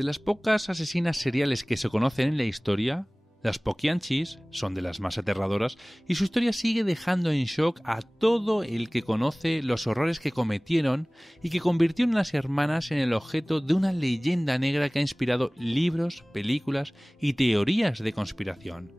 De las pocas asesinas seriales que se conocen en la historia, las Poquianchis son de las más aterradoras y su historia sigue dejando en shock a todo el que conoce los horrores que cometieron y que convirtieron a las hermanas en el objeto de una leyenda negra que ha inspirado libros, películas y teorías de conspiración.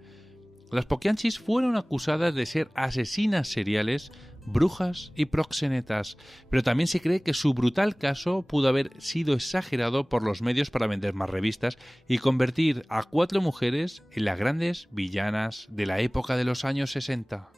Las Poquianchis fueron acusadas de ser asesinas seriales, brujas y proxenetas, pero también se cree que su brutal caso pudo haber sido exagerado por los medios para vender más revistas y convertir a 4 mujeres en las grandes villanas de la época de los años 60.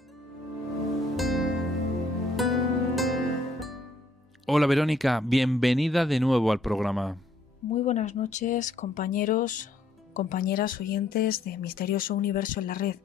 Hola Verónica, bienvenida de nuevo al programa. Muy buenas noches, compañeros, compañeras oyentes de Misterioso Universo en la Red.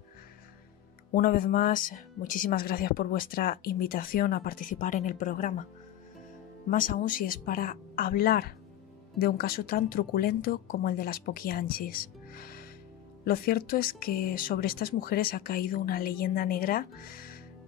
Una vez más, muchísimas gracias por vuestra invitación a participar en el programa. Más aún si es para hablar de un caso tan truculento como el de las Poquianchis. Lo cierto es que sobre estas mujeres ha caído una leyenda negra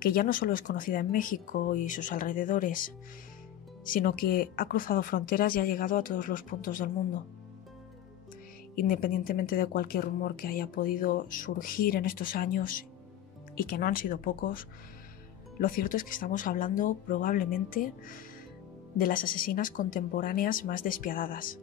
que ya no solo es conocida en México y sus alrededores, sino que ha cruzado fronteras y ha llegado a todos los puntos del mundo. Independientemente de cualquier rumor que haya podido surgir en estos años, y que no han sido pocos, lo cierto es que estamos hablando probablemente de las asesinas contemporáneas más despiadadas.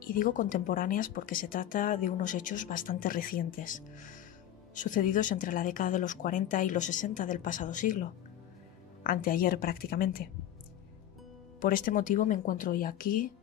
Y digo contemporáneas porque se trata de unos hechos bastante recientes, sucedidos entre la década de los 40 y los 60 del pasado siglo, anteayer prácticamente. Por este motivo me encuentro hoy aquí,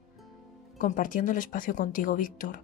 compartiendo el espacio contigo, Víctor,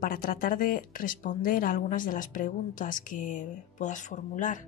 para tratar de responder a algunas de las preguntas que puedas formular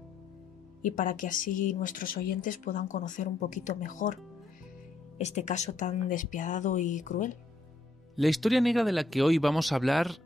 y para que así nuestros oyentes puedan conocer un poquito mejor este caso tan despiadado y cruel. La historia negra de la que hoy vamos a hablar,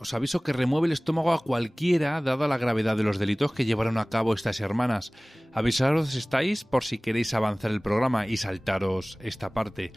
os aviso que remueve el estómago a cualquiera dada la gravedad de los delitos que llevaron a cabo estas hermanas. Avisaros estáis por si queréis avanzar el programa y saltaros esta parte.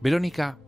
Verónica,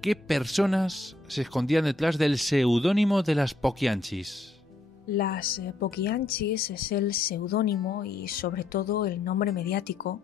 ¿qué personas se escondían detrás del seudónimo de las Poquianchis? Las Poquianchis es el seudónimo y sobre todo el nombre mediático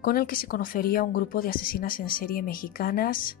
con el que se conocería un grupo de asesinas en serie mexicanas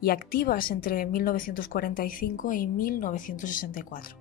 y activas entre 1945 y 1964.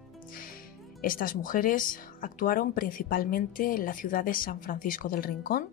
Estas mujeres actuaron principalmente en la ciudad de San Francisco del Rincón,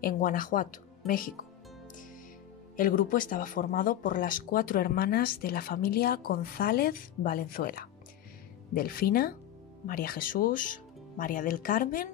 en Guanajuato, México. El grupo estaba formado por las 4 hermanas de la familia González Valenzuela: Delfina, María Jesús, María del Carmen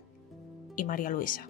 y María Luisa.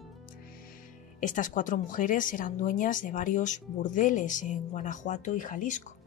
Estas 4 mujeres eran dueñas de varios burdeles en Guanajuato y Jalisco,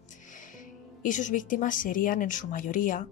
y sus víctimas serían en su mayoría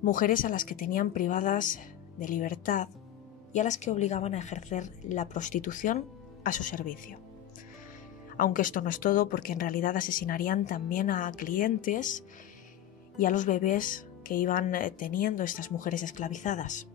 mujeres a las que tenían privadas de libertad y a las que obligaban a ejercer la prostitución a su servicio. Aunque esto no es todo, porque en realidad asesinarían también a clientes y a los bebés que iban teniendo estas mujeres esclavizadas.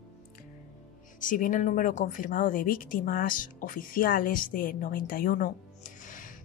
Si bien el número confirmado de víctimas oficiales de 91,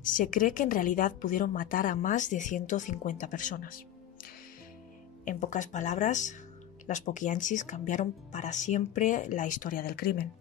se cree que en realidad pudieron matar a más de 150 personas. En pocas palabras, las Poquianchis cambiaron para siempre la historia del crimen.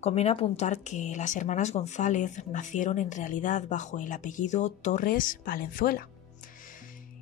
Conviene apuntar que las hermanas González nacieron en realidad bajo el apellido Torres Valenzuela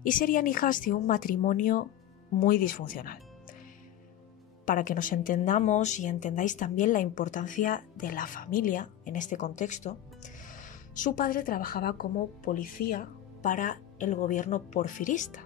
y serían hijas de un matrimonio muy disfuncional. Para que nos entendamos y entendáis también la importancia de la familia en este contexto, su padre trabajaba como policía para el gobierno porfirista,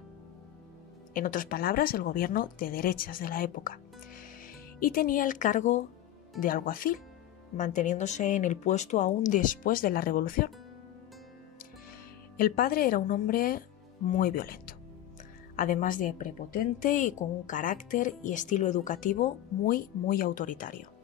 en otras palabras, el gobierno de derechas de la época, y tenía el cargo de alguacil, manteniéndose en el puesto aún después de la revolución. El padre era un hombre muy violento, además de prepotente y con un carácter y estilo educativo muy autoritario.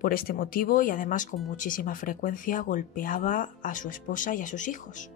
Por este motivo, y además con muchísima frecuencia, golpeaba a su esposa y a sus hijos.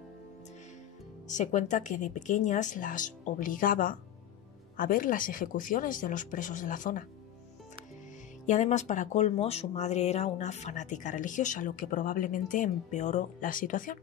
Se cuenta que de pequeñas las obligaba a ver las ejecuciones de los presos de la zona. Y además, para colmo, su madre era una fanática religiosa, lo que probablemente empeoró la situación.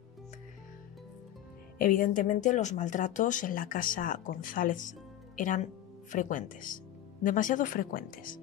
Evidentemente, los maltratos en la casa González eran frecuentes, demasiado frecuentes,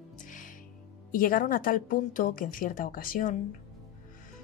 y llegaron a tal punto que en cierta ocasión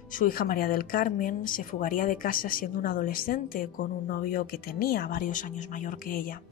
Su hija María del Carmen se fugaría de casa siendo una adolescente con un novio que tenía varios años mayor que ella.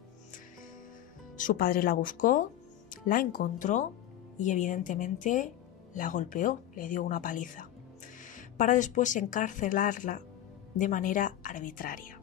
Su padre la buscó, la encontró y evidentemente la golpeó, le dio una paliza, para después encarcelarla de manera arbitraria.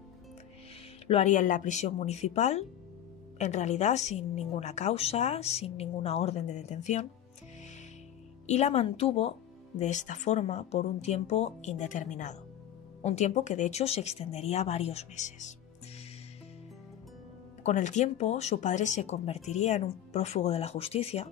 Lo haría en la prisión municipal, en realidad sin ninguna causa, sin ninguna orden de detención, y la mantuvo de esta forma por un tiempo indeterminado, un tiempo que de hecho se extendería a varios meses. Con el tiempo, su padre se convertiría en un prófugo de la justicia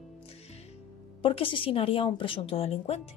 porque asesinaría a un presunto delincuente.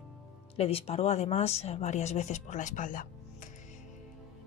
Le disparó además varias veces por la espalda.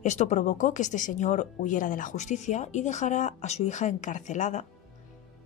Esto provocó que este señor huyera de la justicia y dejara a su hija encarcelada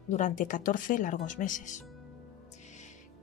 durante 14 largos meses.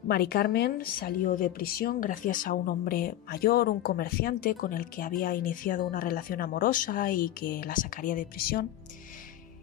Mari Carmen salió de prisión gracias a un hombre mayor, un comerciante con el que había iniciado una relación amorosa y que la sacaría de prisión,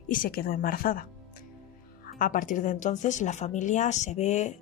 y se quedó embarazada. A partir de entonces la familia se ve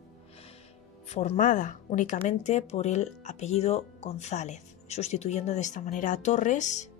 formada únicamente por el apellido González, sustituyendo de esta manera a Torres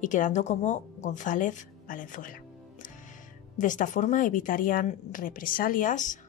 y quedando como González Valenzuela. De esta forma evitarían represalias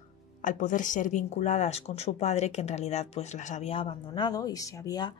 al poder ser vinculadas con su padre, que en realidad pues las había abandonado y se había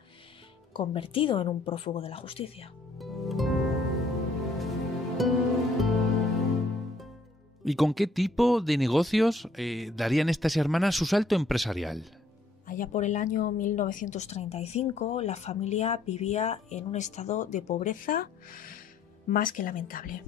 convertido en un prófugo de la justicia. ¿Y con qué tipo de negocios darían estas hermanas su salto empresarial? Allá por el año 1935, la familia vivía en un estado de pobreza más que lamentable.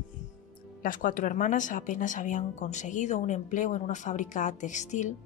Las 4 hermanas apenas habían conseguido un empleo en una fábrica textil,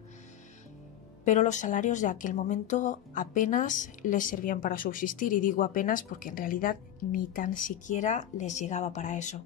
pero los salarios de aquel momento apenas les servían para subsistir, y digo apenas porque en realidad ni tan siquiera les llegaba para eso.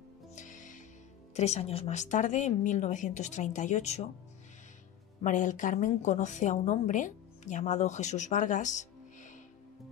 3 años más tarde, en 1938, María del Carmen conoce a un hombre llamado Jesús Vargas,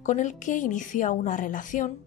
con el que inicia una relación,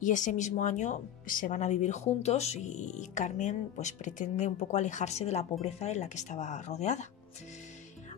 y ese mismo año se van a vivir juntos y Carmen pues pretende un poco alejarse de la pobreza en la que estaba rodeada.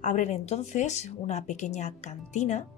Abren entonces una pequeña cantina,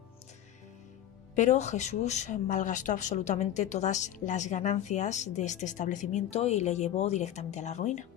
pero Jesús malgastó absolutamente todas las ganancias de este establecimiento y le llevó directamente a la ruina.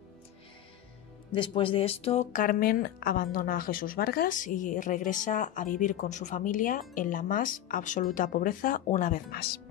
Después de esto, Carmen abandona a Jesús Vargas y regresa a vivir con su familia en la más absoluta pobreza una vez más.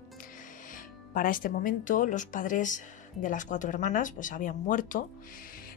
Para este momento, los padres de las 4 hermanas pues habían muerto,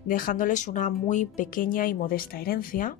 dejándoles una muy pequeña y modesta herencia,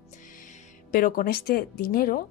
pero con este dinero,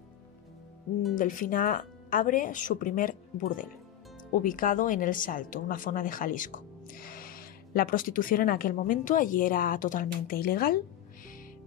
Delfina abre su primer burdel, ubicado en El Salto, una zona de Jalisco. La prostitución en aquel momento allí era totalmente ilegal,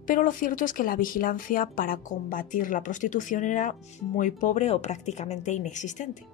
pero lo cierto es que la vigilancia para combatir la prostitución era muy pobre o prácticamente inexistente.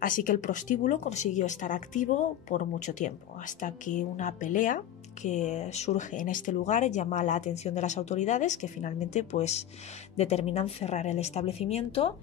Así que el prostíbulo consiguió estar activo por mucho tiempo, hasta que una pelea que surge en este lugar llama la atención de las autoridades, que finalmente pues determinan cerrar el establecimiento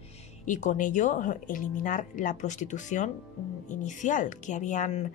y con ello eliminar la prostitución inicial que habían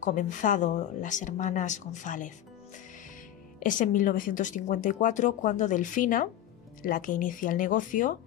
comenzado las hermanas González. Es en 1954 cuando Delfina, la que inicia el negocio,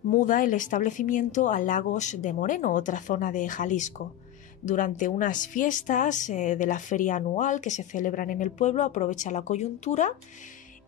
muda el establecimiento a Lagos de Moreno, otra zona de Jalisco. Durante unas fiestas de la feria anual que se celebran en el pueblo, aprovecha la coyuntura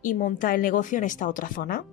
y monta el negocio en esta otra zona.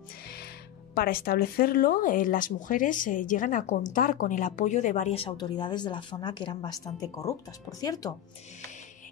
Para establecerlo, las mujeres llegan a contar con el apoyo de varias autoridades de la zona que eran bastante corruptas, por cierto.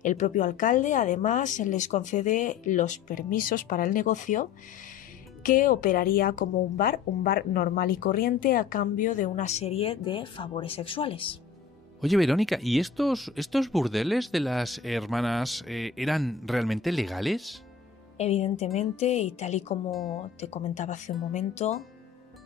El propio alcalde, además, les concede los permisos para el negocio, que operaría como un bar normal y corriente a cambio de una serie de favores sexuales. Oye, Verónica, ¿y estos burdeles de las hermanas eran realmente legales? Evidentemente, y tal y como te comentaba hace un momento,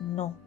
no.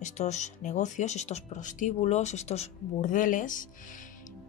Estos negocios, estos prostíbulos, estos burdeles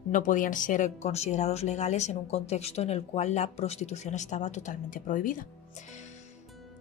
no podían ser considerados legales en un contexto en el cual la prostitución estaba totalmente prohibida.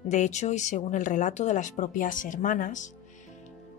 De hecho, y según el relato de las propias hermanas,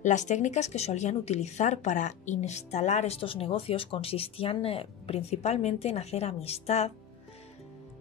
las técnicas que solían utilizar para instalar estos negocios consistían principalmente en hacer amistad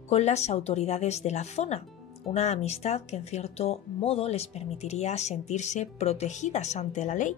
con las autoridades de la zona, una amistad que en cierto modo les permitiría sentirse protegidas ante la ley.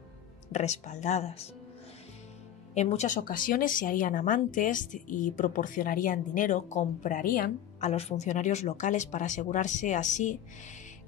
respaldadas. En muchas ocasiones se harían amantes y proporcionarían dinero, comprarían a los funcionarios locales para asegurarse así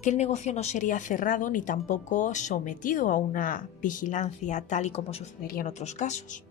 que el negocio no sería cerrado ni tampoco sometido a una vigilancia tal y como sucedería en otros casos.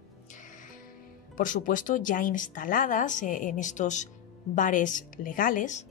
Por supuesto, ya instaladas en estos bares legales,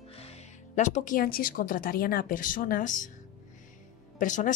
las poquianchis contratarían a personas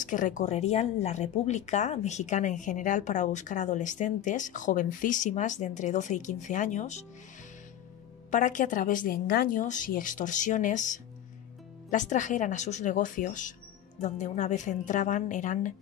que recorrerían la República Mexicana en general para buscar adolescentes jovencísimas de entre 12 y 15 años, para que a través de engaños y extorsiones las trajeran a sus negocios, donde una vez entraban eran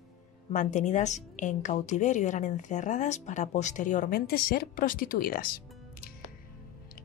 mantenidas en cautiverio, eran encerradas para posteriormente ser prostituidas.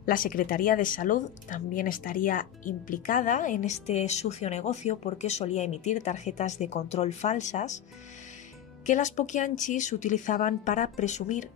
La Secretaría de Salud también estaría implicada en este sucio negocio porque solía emitir tarjetas de control falsas que las poquianchis utilizaban para presumir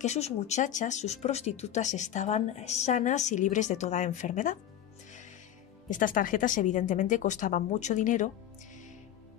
que sus muchachas, sus prostitutas, estaban sanas y libres de toda enfermedad. Estas tarjetas evidentemente costaban mucho dinero,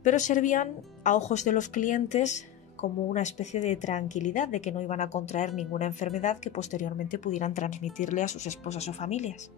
pero servían a ojos de los clientes como una especie de tranquilidad de que no iban a contraer ninguna enfermedad que posteriormente pudieran transmitirle a sus esposas o familias.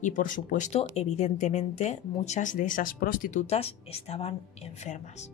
Y por supuesto, evidentemente, muchas de esas prostitutas estaban enfermas.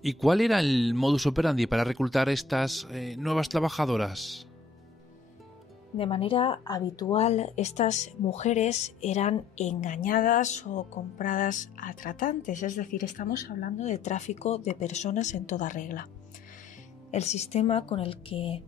¿Y cuál era el modus operandi para reclutar estas nuevas trabajadoras? De manera habitual, estas mujeres eran engañadas o compradas a tratantes, es decir, estamos hablando de tráfico de personas en toda regla. El sistema con el que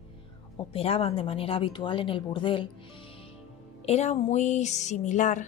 operaban de manera habitual en el burdel era muy similar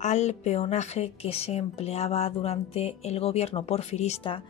al peonaje que se empleaba durante el gobierno porfirista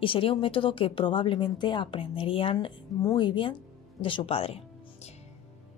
y sería un método que probablemente aprenderían muy bien de su padre.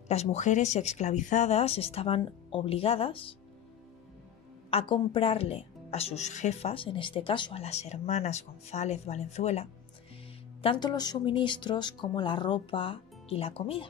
Las mujeres esclavizadas estaban obligadas a comprarle a sus jefas, en este caso a las hermanas González Valenzuela, tanto los suministros como la ropa y la comida.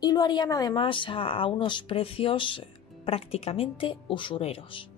Y lo harían además a unos precios prácticamente usureros,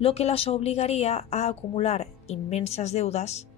lo que las obligaría a acumular inmensas deudas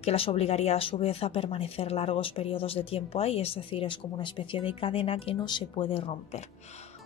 que las obligaría a su vez a permanecer largos periodos de tiempo ahí, es decir, es como una especie de cadena que no se puede romper,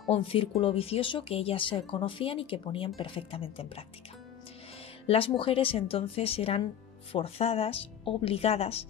un círculo vicioso que ellas conocían y que ponían perfectamente en práctica. Las mujeres entonces eran forzadas, obligadas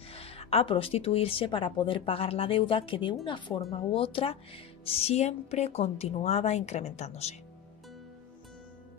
a prostituirse para poder pagar la deuda que de una forma u otra siempre continuaba incrementándose.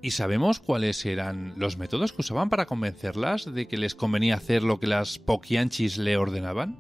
¿Y sabemos cuáles eran los métodos que usaban para convencerlas de que les convenía hacer lo que las poquianchis le ordenaban?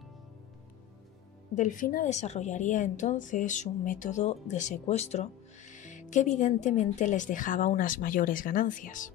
Delfina desarrollaría entonces un método de secuestro que evidentemente les dejaba unas mayores ganancias.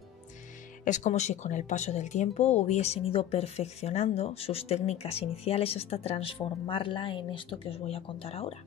Es como si con el paso del tiempo hubiesen ido perfeccionando sus técnicas iniciales hasta transformarla en esto que os voy a contar ahora.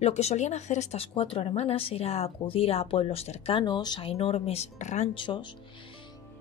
Lo que solían hacer estas 4 hermanas era acudir a pueblos cercanos, a enormes ranchos,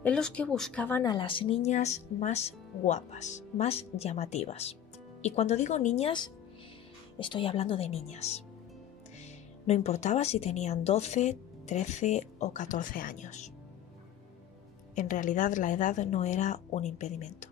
en los que buscaban a las niñas más guapas, más llamativas. Y cuando digo niñas, estoy hablando de niñas. No importaba si tenían 12, 13 o 14 años. En realidad la edad no era un impedimento.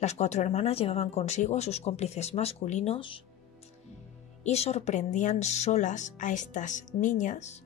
Las 4 hermanas llevaban consigo a sus cómplices masculinos y sorprendían solas a estas niñas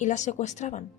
y las secuestraban.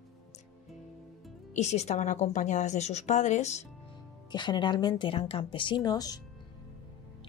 Y si estaban acompañadas de sus padres, que generalmente eran campesinos,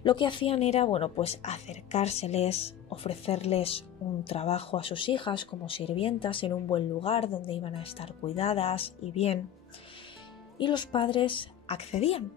lo que hacían era, acercárseles, ofrecerles un trabajo a sus hijas como sirvientas en un buen lugar donde iban a estar cuidadas y bien. Y los padres accedían.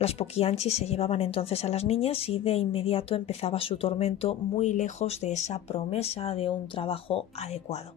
Las poquianchis se llevaban entonces a las niñas y de inmediato empezaba su tormento muy lejos de esa promesa de un trabajo adecuado.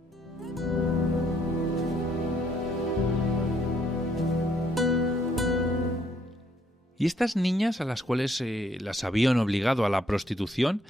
Y estas niñas a las cuales las habían obligado a la prostitución,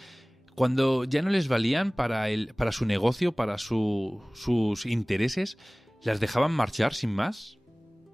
cuando ya no les valían para su negocio, para sus intereses, ¿las dejaban marchar sin más?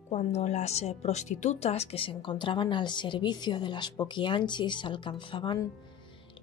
Cuando las prostitutas que se encontraban al servicio de las poquianchis alcanzaban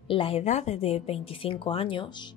la edad de 25 años,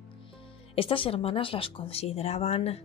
estas hermanas las consideraban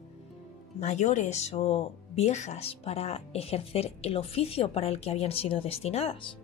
mayores o viejas para ejercer el oficio para el que habían sido destinadas.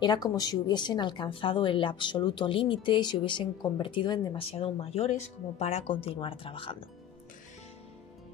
Era como si hubiesen alcanzado el absoluto límite y se hubiesen convertido en demasiado mayores como para continuar trabajando.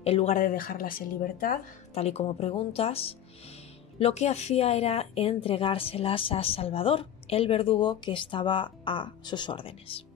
En lugar de dejarlas en libertad, tal y como preguntas, lo que hacía era entregárselas a Salvador, el verdugo que estaba a sus órdenes.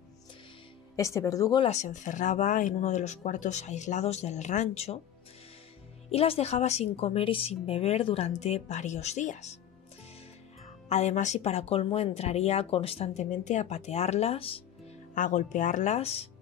Este verdugo las encerraba en uno de los cuartos aislados del rancho y las dejaba sin comer y sin beber durante varios días. Además, y para colmo, entraría constantemente a patearlas, a golpearlas,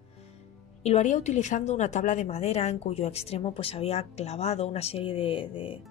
y lo haría utilizando una tabla de madera en cuyo extremo pues había clavado una serie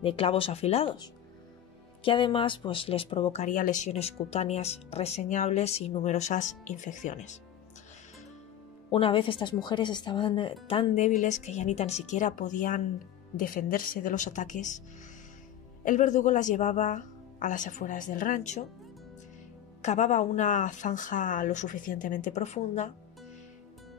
de clavos afilados, que además pues les provocaría lesiones cutáneas reseñables y numerosas infecciones. Una vez estas mujeres estaban tan débiles que ya ni tan siquiera podían defenderse de los ataques, el verdugo las llevaba a las afueras del rancho, cavaba una zanja lo suficientemente profunda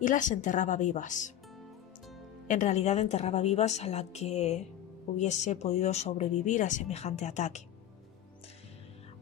y las enterraba vivas. En realidad enterraba vivas a la que hubiese podido sobrevivir a semejante ataque.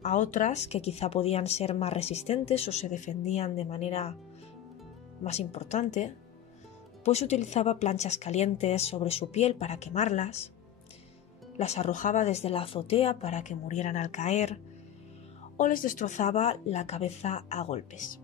A otras que quizá podían ser más resistentes o se defendían de manera más importante, pues utilizaba planchas calientes sobre su piel para quemarlas, las arrojaba desde la azotea para que murieran al caer o les destrozaba la cabeza a golpes.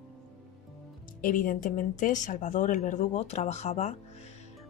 Evidentemente, Salvador el verdugo trabajaba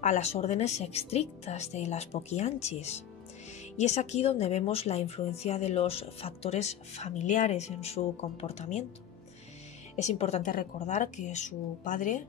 a las órdenes estrictas de las Poquianchis, y es aquí donde vemos la influencia de los factores familiares en su comportamiento. Es importante recordar que su padre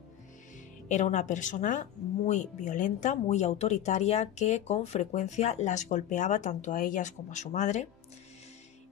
era una persona muy violenta, muy autoritaria, que con frecuencia las golpeaba tanto a ellas como a su madre,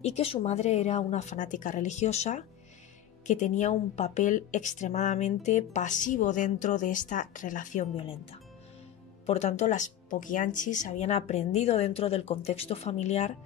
y que su madre era una fanática religiosa que tenía un papel extremadamente pasivo dentro de esta relación violenta. Por tanto, las Poquianchis habían aprendido dentro del contexto familiar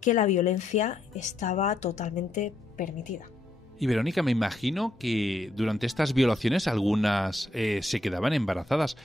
que la violencia estaba totalmente permitida. Y Verónica, me imagino que durante estas violaciones algunas se quedaban embarazadas.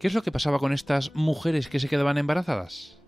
¿Qué es lo que pasaba con estas mujeres que se quedaban embarazadas?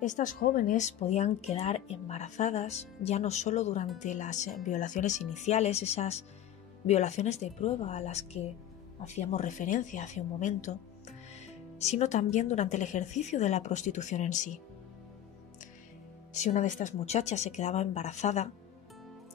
Estas jóvenes podían quedar embarazadas ya no solo durante las violaciones iniciales, esas violaciones de prueba a las que hacíamos referencia hace un momento, sino también durante el ejercicio de la prostitución en sí. Si una de estas muchachas se quedaba embarazada,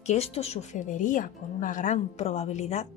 que esto sucedería con una gran probabilidad,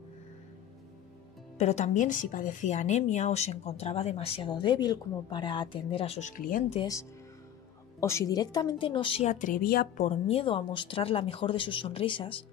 pero también si padecía anemia o se encontraba demasiado débil como para atender a sus clientes, o si directamente no se atrevía por miedo a mostrar la mejor de sus sonrisas,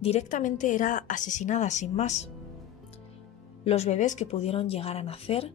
directamente era asesinada sin más. Los bebés que pudieron llegar a nacer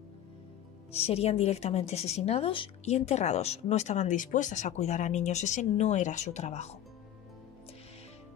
serían directamente asesinados y enterrados. No estaban dispuestas a cuidar a niños, ese no era su trabajo.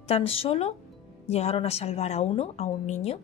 Tan solo llegaron a salvar a un niño,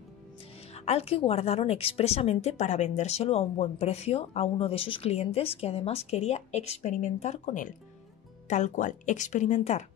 al que guardaron expresamente para vendérselo a un buen precio a uno de sus clientes que además quería experimentar con él. Tal cual, experimentar.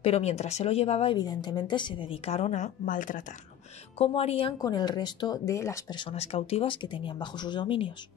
Pero mientras se lo llevaba, evidentemente se dedicaron a maltratarlo, como harían con el resto de las personas cautivas que tenían bajo sus dominios.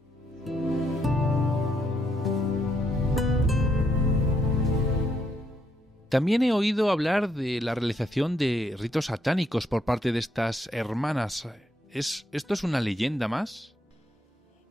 También he oído hablar de la realización de ritos satánicos por parte de estas hermanas. ¿Esto es una leyenda más?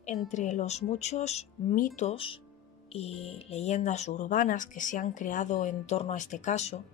Entre los muchos mitos y leyendas urbanas que se han creado en torno a este caso,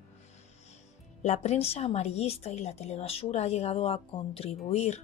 la prensa amarillista y la telebasura ha llegado a contribuir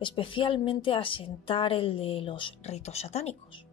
especialmente a asentar el de los ritos satánicos.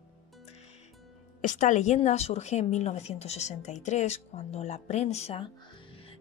Esta leyenda surge en 1963, cuando la prensa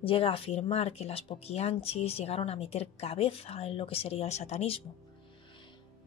llega a afirmar que las Poquianchis llegaron a meter cabeza en lo que sería el satanismo.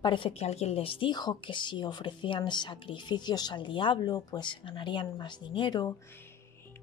Parece que alguien les dijo que si ofrecían sacrificios al diablo, pues ganarían más dinero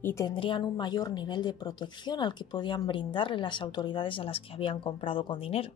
y tendrían un mayor nivel de protección al que podían brindarle las autoridades a las que habían comprado con dinero.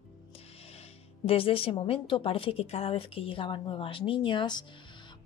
Desde ese momento parece que cada vez que llegaban nuevas niñas,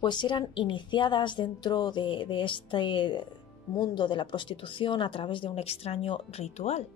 pues eran iniciadas dentro de este mundo de la prostitución a través de un extraño ritual.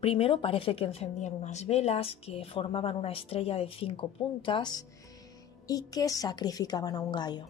Primero parece que encendían unas velas que formaban una estrella de 5 puntas y que sacrificaban a un gallo.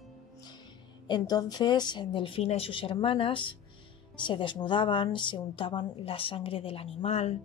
Entonces Delfina y sus hermanas se desnudaban, se untaban la sangre del animal,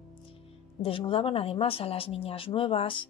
desnudaban además a las niñas nuevas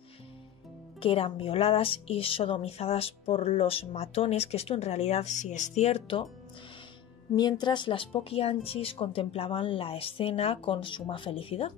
que eran violadas y sodomizadas por los matones, que esto en realidad sí es cierto, mientras las Poquianchis contemplaban la escena con suma felicidad.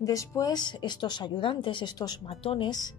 Después, estos ayudantes, estos matones,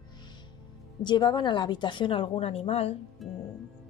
llevaban a la habitación algún animal,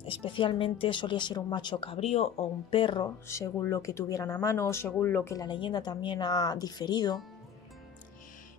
especialmente solía ser un macho cabrío o un perro, según lo que tuvieran a mano o según lo que la leyenda también ha diferido,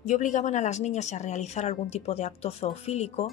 y obligaban a las niñas a realizar algún tipo de acto zoofílico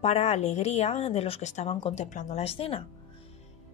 para alegría de los que estaban contemplando la escena.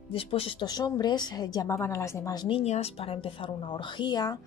Después estos hombres llamaban a las demás niñas para empezar una orgía,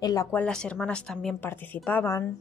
en la cual las hermanas también participaban.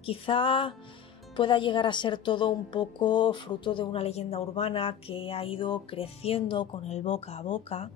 Quizá pueda llegar a ser todo un poco fruto de una leyenda urbana que ha ido creciendo con el boca a boca,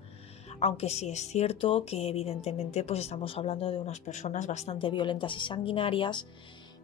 aunque sí es cierto que evidentemente pues estamos hablando de unas personas bastante violentas y sanguinarias,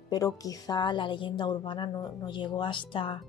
pero quizá la leyenda urbana no llegó hasta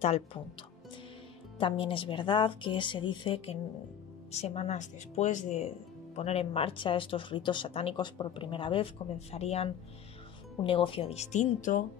tal punto. También es verdad que se dice que semanas después de poner en marcha estos ritos satánicos por primera vez comenzarían un negocio distinto,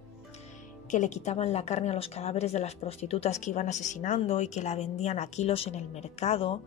que le quitaban la carne a los cadáveres de las prostitutas que iban asesinando y que la vendían a kilos en el mercado.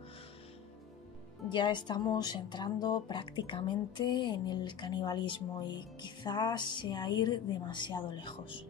Ya estamos entrando prácticamente en el canibalismo y quizás sea ir demasiado lejos.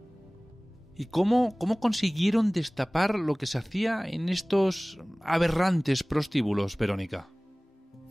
¿Y cómo consiguieron destapar lo que se hacía en estos aberrantes prostíbulos, Verónica?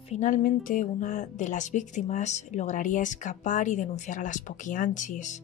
Finalmente, una de las víctimas lograría escapar y denunciar a las Poquianchis.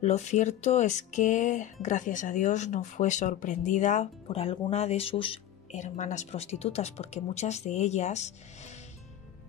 Lo cierto es que, gracias a Dios, no fue sorprendida por alguna de sus hermanas prostitutas, porque muchas de ellas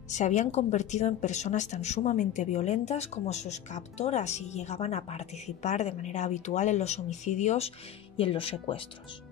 se habían convertido en personas tan sumamente violentas como sus captoras y llegaban a participar de manera habitual en los homicidios y en los secuestros.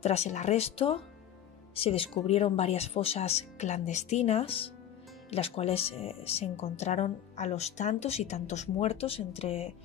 Tras el arresto, se descubrieron varias fosas clandestinas, en las cuales se encontraron a los tantos y tantos muertos, entre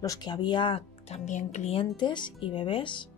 los que había también clientes y bebés,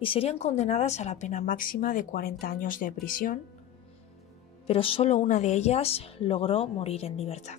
y serían condenadas a la pena máxima de 40 años de prisión, pero solo una de ellas logró morir en libertad.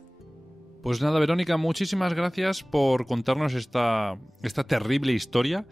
Pues nada, Verónica, muchísimas gracias por contarnos esta terrible historia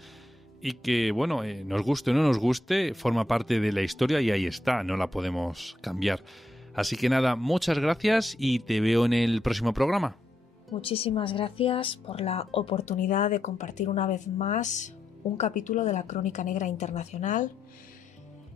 y que, bueno, nos guste o no nos guste, forma parte de la historia y ahí está, no la podemos cambiar. Así que nada, muchas gracias y te veo en el próximo programa. Muchísimas gracias por la oportunidad de compartir una vez más un capítulo de la Crónica Negra Internacional.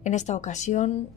En esta ocasión,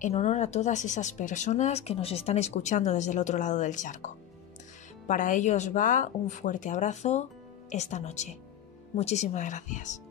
en honor a todas esas personas que nos están escuchando desde el otro lado del charco. Para ellos va un fuerte abrazo esta noche. Muchísimas gracias.